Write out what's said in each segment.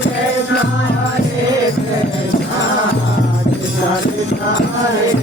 Krishna Hare Krishna Krishna Krishna Hare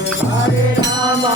Hare Hare Rama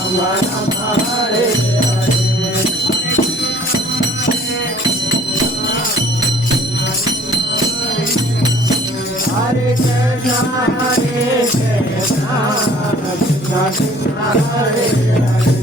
Rama Rama Hare Hare Hare Krishna Krishna Krishna Hare Hare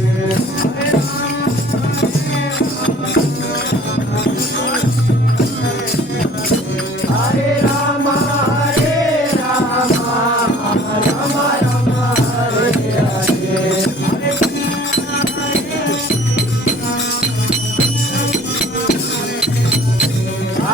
Hare Rama Rama Rama Hare Hare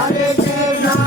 Hare Krishna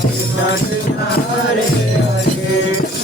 Krishna Krishna Hare Hare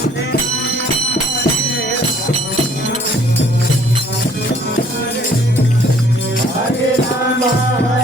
Hare Rama Rama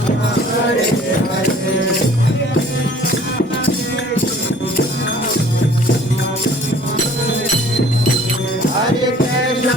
Rama Hare Hare Hare Krishna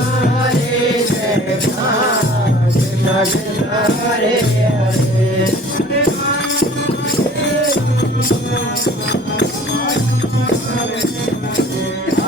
Krishna Krishna Hare Hare Hare Rama Rama Hare Hare Hare Krishna Krishna Krishna Hare Hare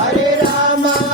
Hare Rama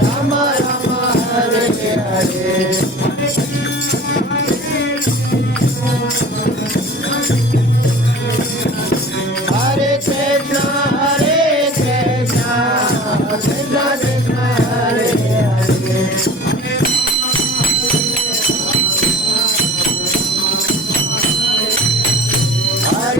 Rama Rama Hare Hare Hare Krishna Krishna Krishna Hare Hare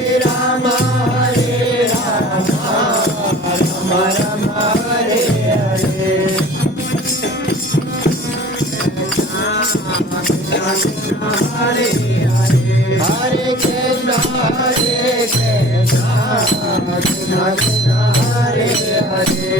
Hare Rama Rama Rama Hare Hare Hare Krishna Krishna Krishna Hare Hare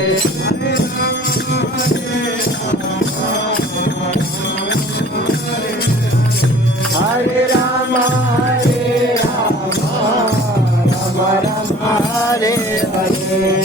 Hare Rama Rama Rama Hare Hare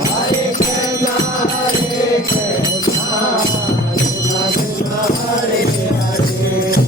Hare Krishna Krishna Krishna Hare Hare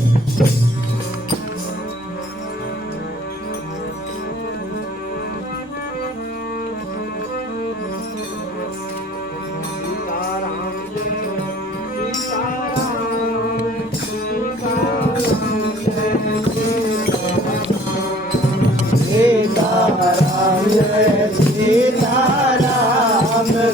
Sitaram Jai Sitaram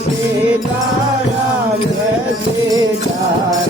Sitaram Jai Sitaram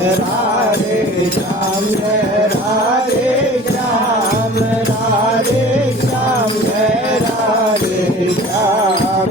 Radhe Shyam Jai Radhe Shyam Radhe Shyam Jai Radhe Shyam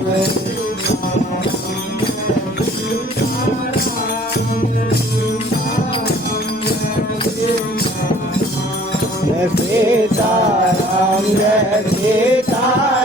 Sitaram Jai Sitaram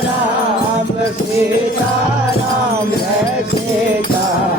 Sitaram Jai Sitaram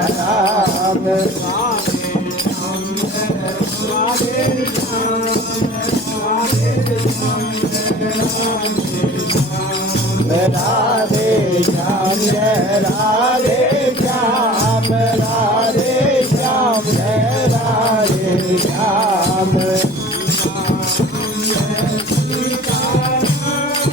Radhe Shyam Jai Radhe Shyam Radhe Shyam Jai Radhe Shyam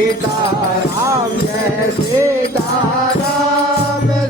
Sitaram Jai Sitaram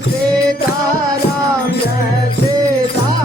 Sitaram Jai Sitaram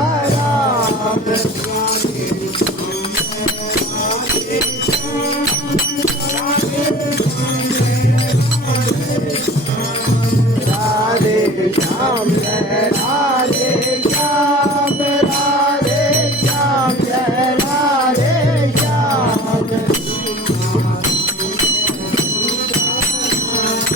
Shyam जय राधे श्याम राधे श्याम जय राधे श्याम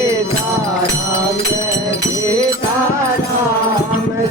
सीताराम जय सीताराम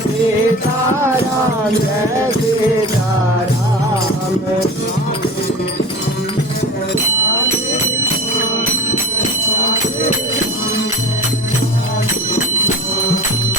सीताराम जय सीताराम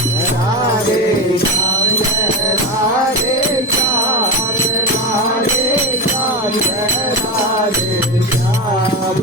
राधे श्याम जय राधे श्याम राधे श्याम जय राधे श्याम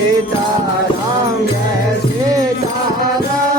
सीताराम जय सीताराम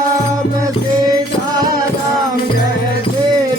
सीताराम जय सीताराम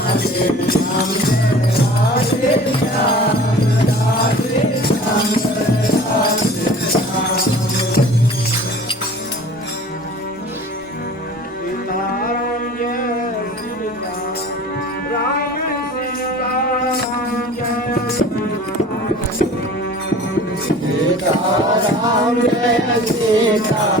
सीताराम जय सीताराम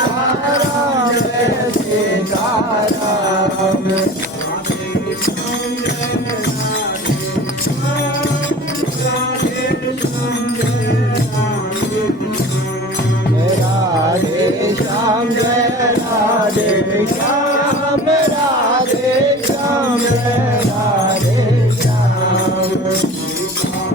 सीताराम जय सीताराम राधे श्याम जय राधे श्याम राधे श्याम जय राधे श्याम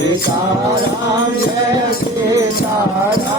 सीताराम जय सीताराम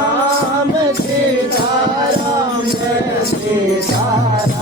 सीताराम जय सीताराम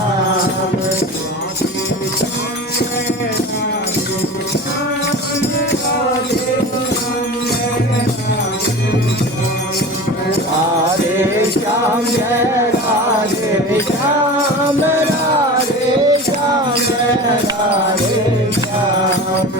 राधे श्याम जय राधे श्याम राधे श्याम जय राधे श्याम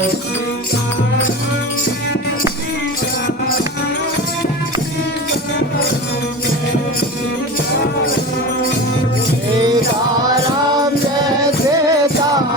सीताराम जय सीताराम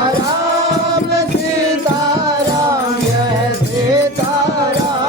सीताराम जय सीताराम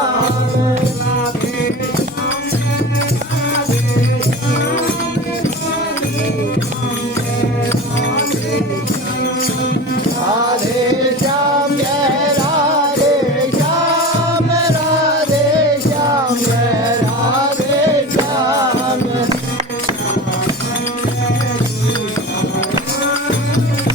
राधे श्याम जय राधे श्याम राधे श्याम जय राधे श्याम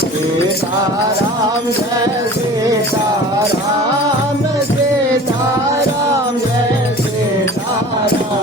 सीताराम जय सीताराम सीताराम जय सीताराम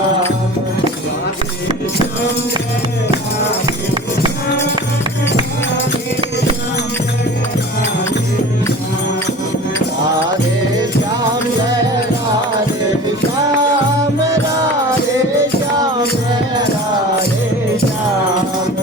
राधे श्याम जय राधे श्याम राधे श्याम जय राधे श्याम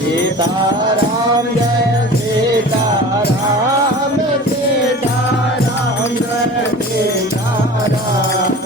सीताराम जय सीताराम सीताराम जय सीताराम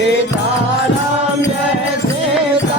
सीताराम जय सीताराम सीताराम जय सीताराम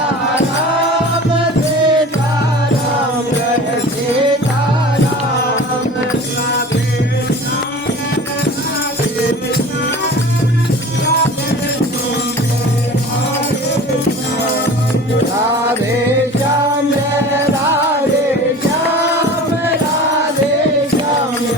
राधे श्याम जय राधे श्याम राधे श्याम जय राधे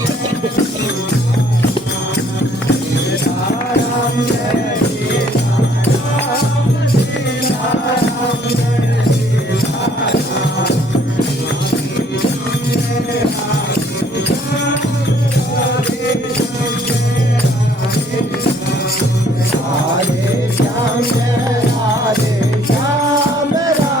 श्याम राधे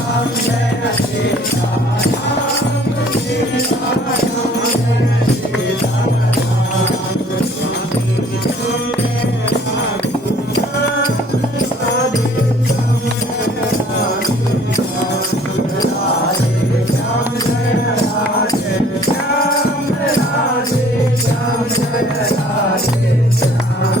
श्याम जय राधे श्याम राधे श्याम जय राधे श्याम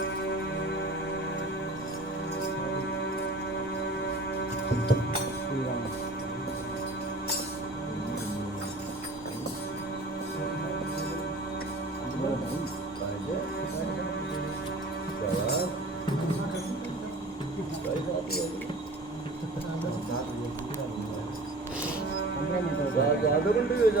आधा घंटे हुए तो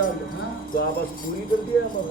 आप बस पूरी कर दिया हमारा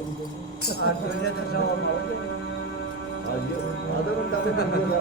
आधा घंटा में कर दिया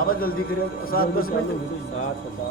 आप जल्दी करिए 7-10 मिनट 7:50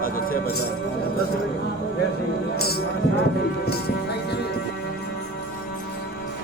अच्छा 6:50 10 मिनट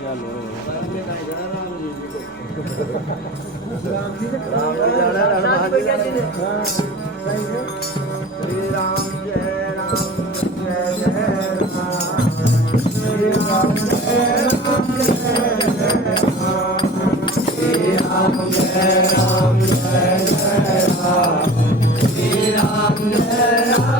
चलो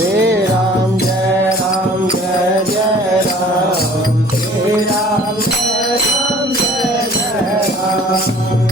श्री राम जय राम जय जय राम श्री राम जय राम जय राम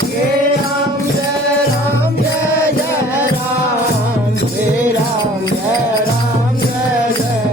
श्री राम जय राम जय जय राम श्री राम जय राम जय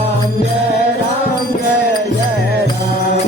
राम जय राम जय जय राम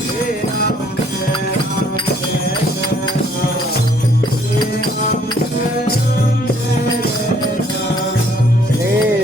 श्री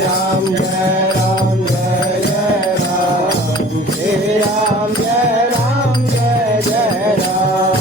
राम जय राम जय जय राम श्री राम जय राम जय जय राम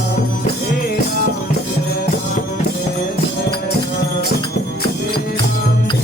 श्री राम जय राम जय जय राम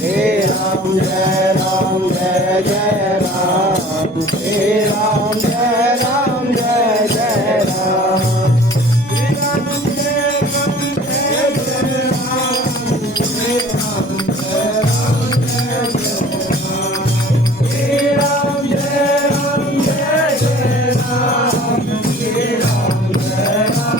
श्री राम जय राम जय जय राम श्री राम जय राम जय जय राम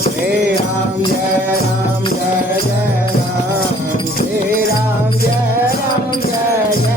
श्री राम जय राम जय जय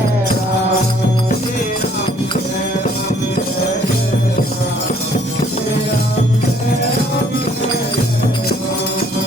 राम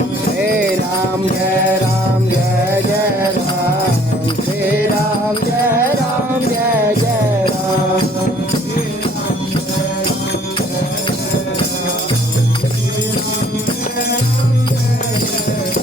श्री राम जय राम जय जय राम श्री राम जय राम जय जय राम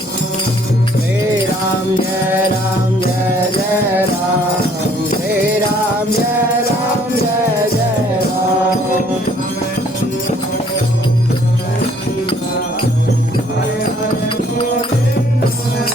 श्री राम जय राम जय जय राम श्री राम जय राम जय जय राम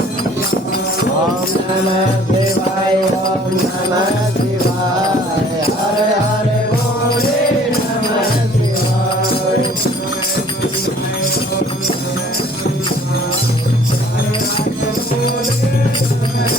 ओम नमः शिवाय ओम नमः शिवाय हर हर भोले नमः शिवाय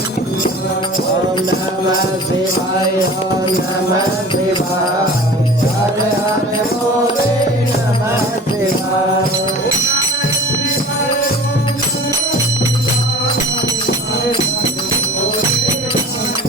ओम नमः शिवाय ओम नमः शिवाय हर हर भोले नमः शिवाय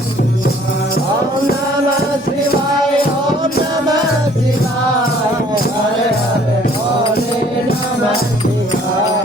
ओम नमः शिवाय ओम नमः शिवाय हर हर भोले नमः शिवाय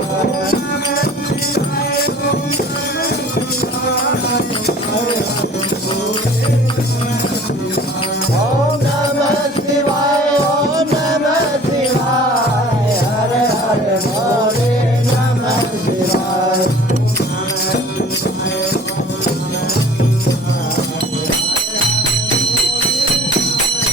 ओम नमः शिवाय ओम नमः शिवाय हर हर भोले नमः शिवाय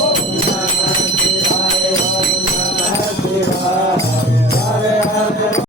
ओम नमः शिवाय ओम नमः शिवाय